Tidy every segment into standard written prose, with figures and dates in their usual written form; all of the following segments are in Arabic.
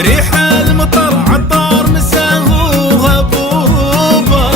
ريح المطر عطار مساه وغبوبه،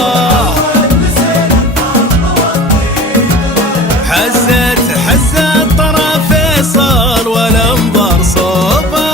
حزت طرى فيصل والانظار صوبه.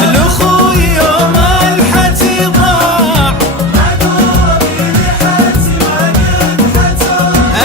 الاخوي يوم الحتي ضاع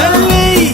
اللي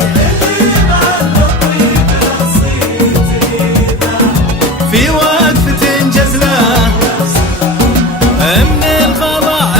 في وقفة انجز له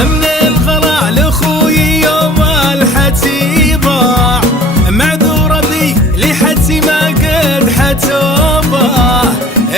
من الغلا لاخوي يوم الحتي ضاع، معذور بي لحتي ما قد حتوبه،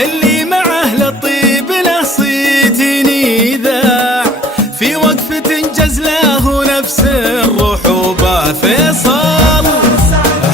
اللي معه للطيب له صيتني ذاع، في وقفة انجز له نفس الرحوبه. فيصل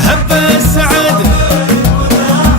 هب السعد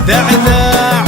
دعداع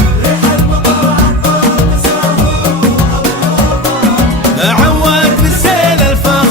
عواد بالسيل الفخر،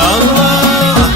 الله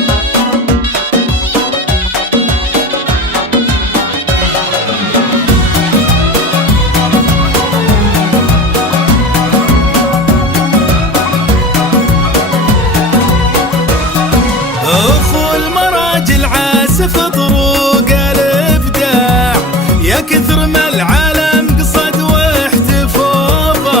اخو المراجل عاسف طروق الابداع، يا كثر ما العالم قصد واحتفاظه،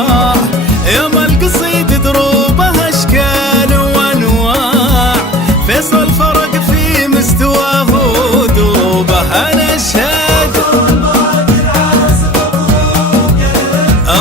يوم القصيد دروبه اشكال وانواع، فيصل فرق في مستواه ودروبه. انا اشهد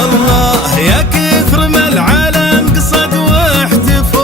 الله يا كثر ما العالم قصد واحتفاظه،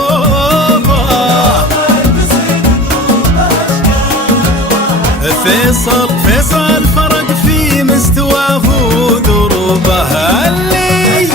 فيصل فرق في مستواه ودروبه، اللي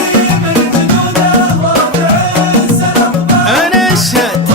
انا اشهد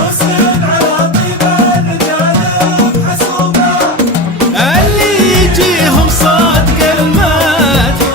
اللي يجيهم صادق المدح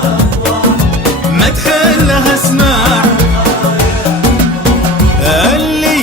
مدح له اسماع، اللي